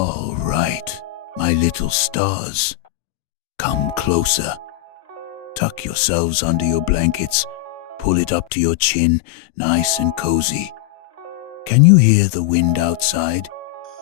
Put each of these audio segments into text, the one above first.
All right, my little stars, come closer. Tuck yourselves under your blankets, pull it up to your chin, nice and cozy. Can you hear the wind outside?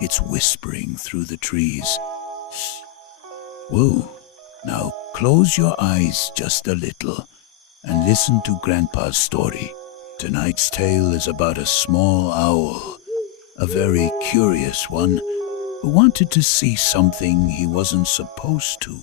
It's whispering through the trees. Shh. Whoa, now close your eyes just a little and listen to Grandpa's story. Tonight's tale is about a small owl, a very curious one, who wanted to see something he wasn't supposed to.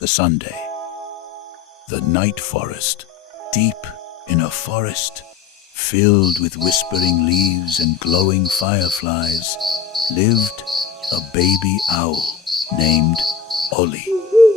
The Sunday. The night forest. Deep in a forest, filled with whispering leaves and glowing fireflies, lived a baby owl named Ollie.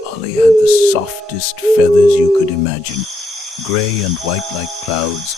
Ollie had the softest feathers you could imagine, gray and white like clouds,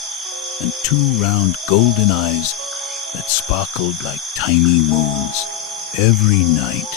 and two round golden eyes that sparkled like tiny moons. Every night,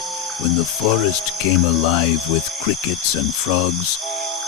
when the forest came alive with crickets and frogs,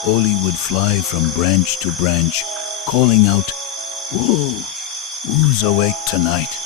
Ollie would fly from branch to branch, calling out, "Whoa, who's awake tonight?"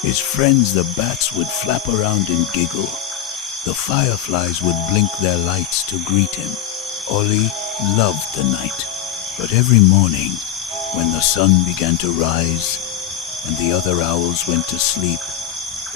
His friends the bats would flap around and giggle. The fireflies would blink their lights to greet him. Ollie loved the night, but every morning, when the sun began to rise and the other owls went to sleep,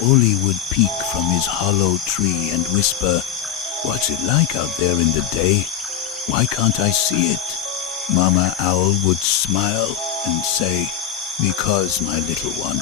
Ollie would peek from his hollow tree and whisper, "What's it like out there in the day? Why can't I see it?" Mama Owl would smile and say, "Because, my little one,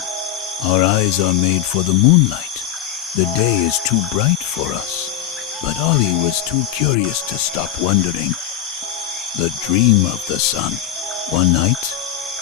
our eyes are made for the moonlight. The day is too bright for us." But Ollie was too curious to stop wondering. The dream of the sun. One night,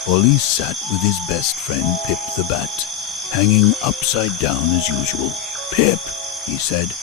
Ollie sat with his best friend Pip the Bat, hanging upside down as usual. "Pip," he said,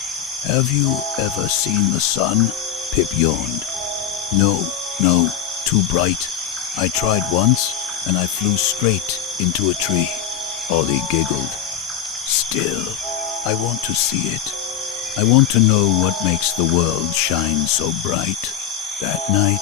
"have you ever seen the sun?" Pip yawned. No, too bright. I tried once, and I flew straight into a tree." Ollie giggled. "Still, I want to see it. I want to know what makes the world shine so bright." That night,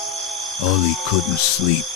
Ollie couldn't sleep.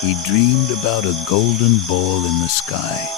He dreamed about a golden ball in the sky,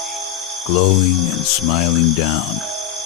glowing and smiling down.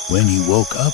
When he woke up,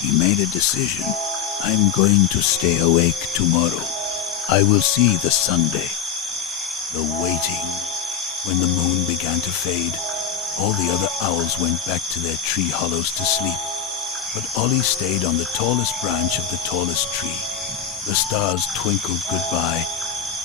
he made a decision. "I'm going to stay awake tomorrow. I will see the Sunday." The waiting. When the moon began to fade, all the other owls went back to their tree hollows to sleep. But Ollie stayed on the tallest branch of the tallest tree. The stars twinkled goodbye.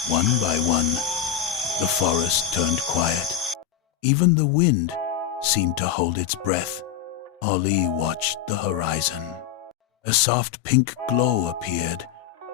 One by one, the forest turned quiet. Even the wind seemed to hold its breath. Ollie watched the horizon. A soft pink glow appeared,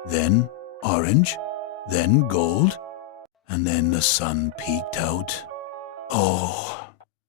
then orange, then gold, and then the sun peeked out. "Oh,"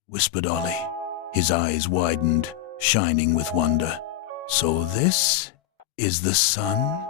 whispered Ollie. His eyes widened, shining with wonder. "So this is the sun?"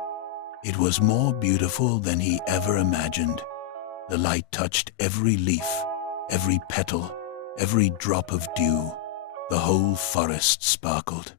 It was more beautiful than he ever imagined. The light touched every leaf, every petal, every drop of dew. The whole forest sparkled.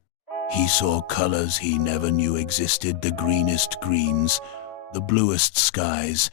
He saw colors he never knew existed, the greenest greens, the bluest skies,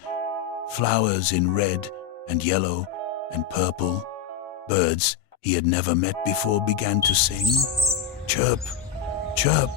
flowers in red and yellow and purple. Birds he had never met before began to sing. "Chirp, chirp,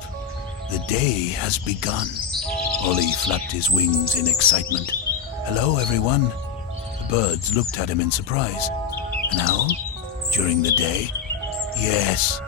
the day has begun." Ollie flapped his wings in excitement. "Hello, everyone." The birds looked at him in surprise. "An owl? During the day?" "Yes,"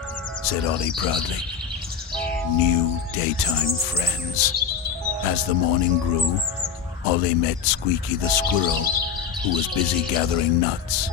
said Ollie proudly. New daytime friends. As the morning grew, Ollie met Squeaky the squirrel, who was busy gathering nuts.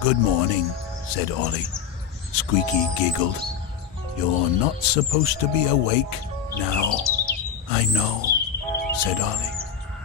"Good morning," said Ollie. Squeaky giggled. "You're not supposed to be awake now." "I know," said Ollie,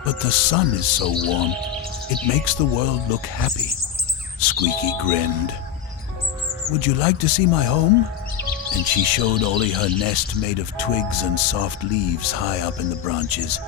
"but the sun is so warm, it makes the world look happy." Squeaky grinned. "Would you like to see my home?" And she showed Ollie her nest made of twigs and soft leaves high up in the branches.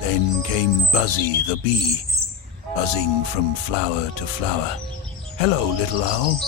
Then came Buzzy the bee, buzzing from flower to flower. "Hello, little owl.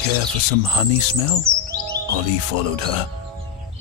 Care for some honey smell?" Ollie followed her,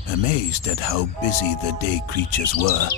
amazed at how busy the day creatures were.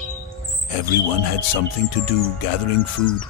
Everyone had something to do, gathering food,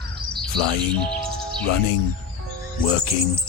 flying, running, working.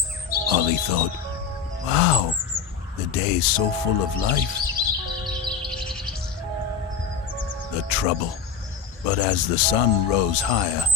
Ollie thought, "Wow, the day is so full of life." the trouble. But as the sun rose higher,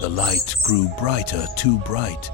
the light grew brighter, too bright.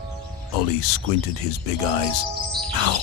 Ollie squinted his big eyes. Ow,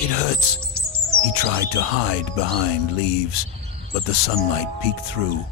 it hurts. He tried to hide behind leaves, but the sunlight peeked through.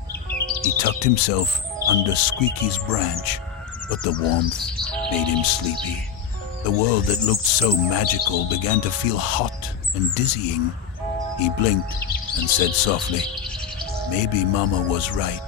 He tucked himself under Squeaky's branch, but the warmth made him sleepy. The world that looked so magical began to feel hot and dizzying. He blinked and said softly, "Maybe Mama was right.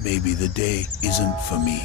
Maybe the day isn't for me."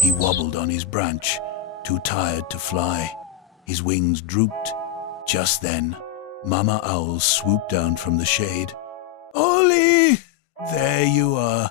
He wobbled on his branch, too tired to fly. His wings drooped. Just then, Mama Owl swooped down from the shade. "Ollie! There you are."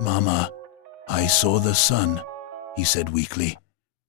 "Mama, I saw the sun," he said weakly.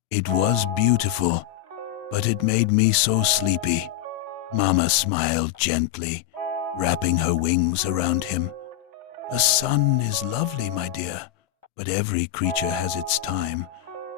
"It was beautiful, but it made me so sleepy." Mama smiled gently, wrapping her wings around him. "The sun is lovely, my dear, but every creature has its time.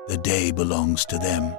The day belongs to them,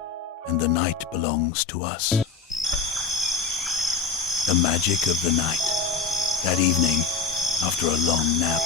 and the night belongs to us." The magic of the night. That evening, after a long nap,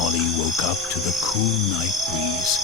Ollie woke up to the cool night breeze.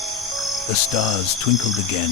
The stars twinkled again.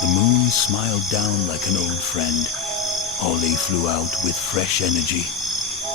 The moon smiled down like an old friend. Ollie flew out with fresh energy.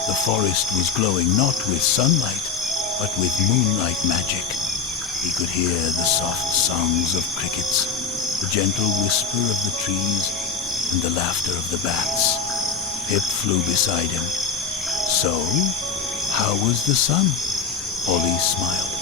The forest was glowing not with sunlight, but with moonlight magic. He could hear the soft songs of crickets, the gentle whisper of the trees, and the laughter of the bats. Pip flew beside him. "So, how was the sun?" Ollie smiled.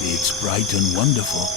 "It's bright and wonderful,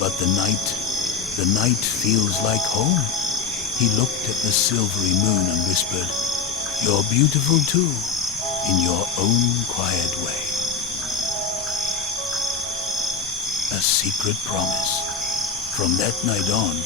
but the night feels like home." He looked at the silvery moon and whispered, "You're beautiful too, in your own quiet way." A secret promise. From that night on,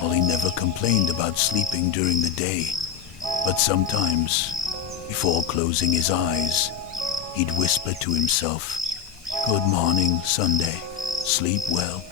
Ollie never complained about sleeping during the day, but sometimes, before closing his eyes, he'd whisper to himself, "Good morning, Sunday. Sleep well.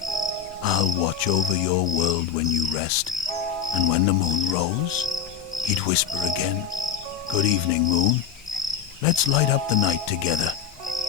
I'll watch over your world when you rest." And when the moon rose, he'd whisper again, "Good evening, moon. Let's light up the night together."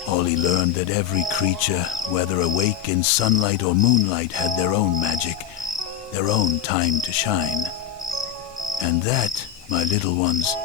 Ollie learned that every creature, whether awake in sunlight or moonlight, had their own magic, their own time to shine. And that, my little ones,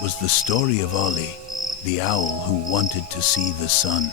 was the story of Ollie, the owl who wanted to see the sun.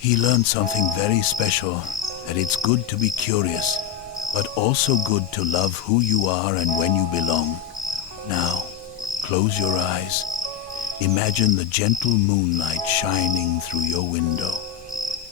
He learned something very special, that it's good to be curious, but also good to love who you are and when you belong. Now, close your eyes. Imagine the gentle moonlight shining through your window.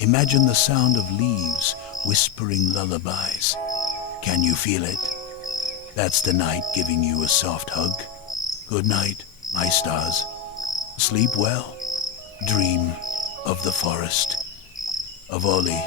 Imagine the sound of leaves whispering lullabies. Can you feel it? That's the night giving you a soft hug. Good night, my stars. Sleep well. Dream of the forest, of Ollie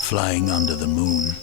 flying under the moon,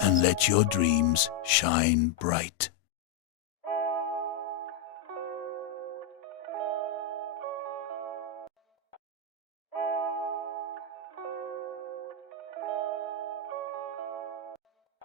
and let your dreams shine bright.